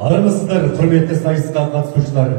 Армысыздар, құрметті сайысқа қатысушылар.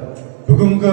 Бүгінгі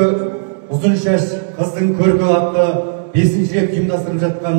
ұзын шаш қыздың көркі атты 5-ші рет ұйымдастырылып жатқан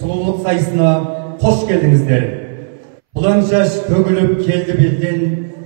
сұлулық сайысына қош келдіңіздер. Бұлаң шаш төгіліп келді белден,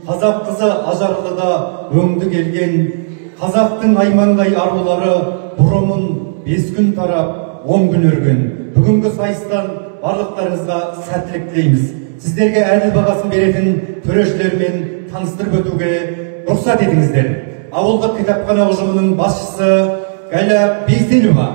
қазақ қызы ажарлыда өңді келген, қазақтың аймаңдай арулары бұрымын 5 күн тарап 10 күн өрген. Бүгінгі сайыстан барлықтарыңызға сәттілік тілейміз. Сіздерге әділ бағасын беретін төрешілермен таныстырып өтуге рұқсат етіңіздер. Ауылдық кітапхана ұжымының басшысы Галя Бейсенова,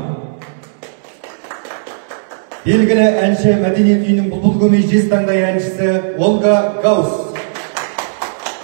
белгілі әнші мәдениет үйінің бұлбұл көмей жез таңдай әншісі Ольга Гаус,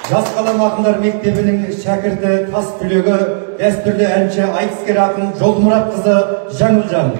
Жас қалам ақындар мектебінің шәкірті тас түлегі дәстүрлі әнші айтыскер ақын Жолмұрат қызы Жаңылжан.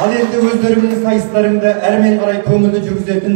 Ал енді өздерінің сайыстарында әрмен қарай көңілді жүргізетін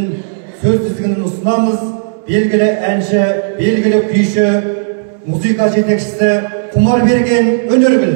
сөз тізгінін ұсынамыз. Белгілі әнші, белгілі күйші, музыка жетекшісі Құмарберген Өнергүл.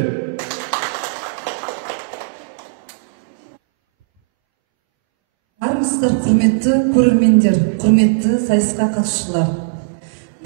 Армысыздар, құрметті көрермендер, құрметті сайысқа қатысушылар.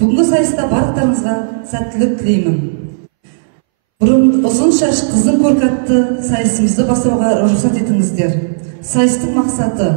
Бүгінгі сайыста барлықтарыңызға сәттілік тілеймін. Ұзын шаш қыздың көркі атты сайысымызды бастауға рұқсат етіңіздер. Сайыстың мақсаты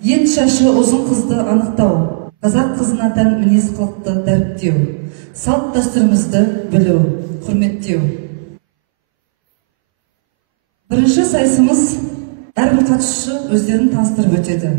ең шашы ұзын қызды анықтау, қазақ қызына тән мінез құлықты дәріптеу, салт дәстүрімізді білу, құрметтеу. Бірінші сайысымыз әрбір қатысушы өздерін таныстырып өтеді.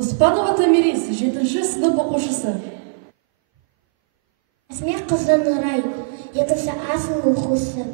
Оспанова Тамирис, 7-ші сынып оқушысы. Әсме қызы Нұрай, 7-ші А сынып оқушысы.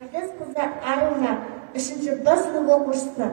Әдіс қызы Аруна, 3-ші Б сынып оқушысы.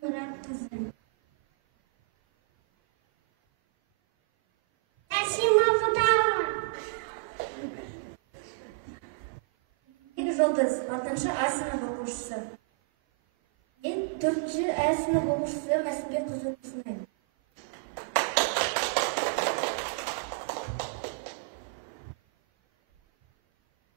Мұрат қызы. Әсима Фатава. Жұлдыз, 6-ші А сынып оқушысы. Мен 4-ші А сынып оқушысы Мәсімбек қызы Құсынай.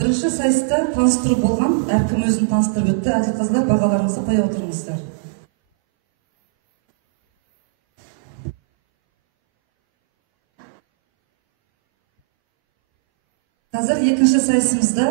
Бірінші сайыста таныстыру болған, әркім өзін таныстырып өтті. Әділ қыздар, бағаларыңызды қоя отырыңыздар. Қазір екінші сайысымызда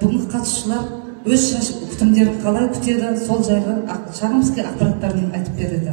бүгінгі қатысушылар өз шаш күтімдерін қалай күтеді, сол жайлы шағын бізге ақпараттарын айтып береді.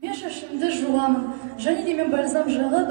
Мен шашымды жуамын, және де мен бальзам жағып,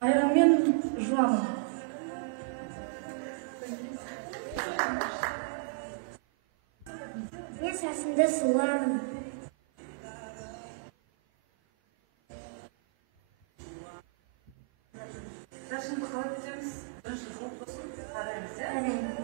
айранмен жуамын. Мен шашымды суамын. Шашымды қалай күтеміз? Бірінші жуып болсын, қараймыз, иә? Қараймын.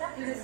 Рахмет.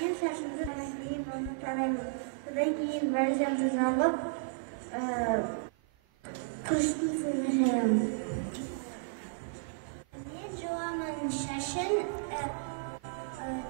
Мен шашымды тарайын, оны тараймын. Содан кейін бальзамды жағып, күріштің суына шаямын. Мен жуамын шашын,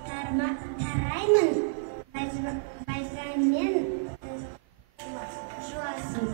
тараймын, бальзаммен жуасың.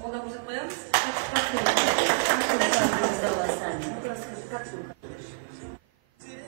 Қолда көрсетіп қоямыз.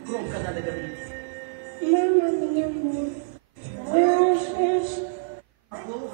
Громко надо говорить. Мама меня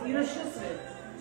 И расчесывай.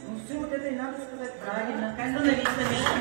Ну все вот это и надо сказать правильно. Становись на место.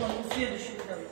Молодец. Следующую давай.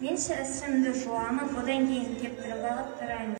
Мен шашымды жуамын, одан кейін кептіріп алып тараймын.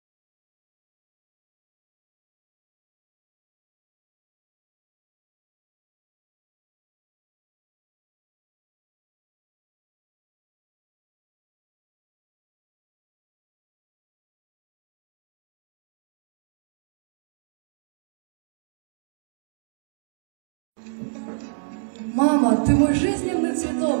Мама, ты мой жизненный цветок.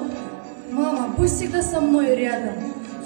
Мама, пусть всегда со мной рядом.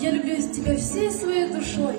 Я люблю тебя всей своей душой.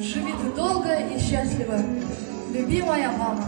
Живи ты долго и счастливо, любимая мама.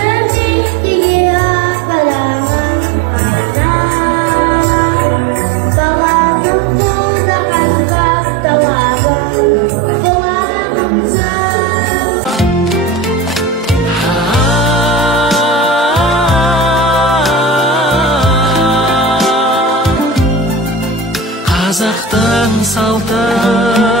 Қазақтың салты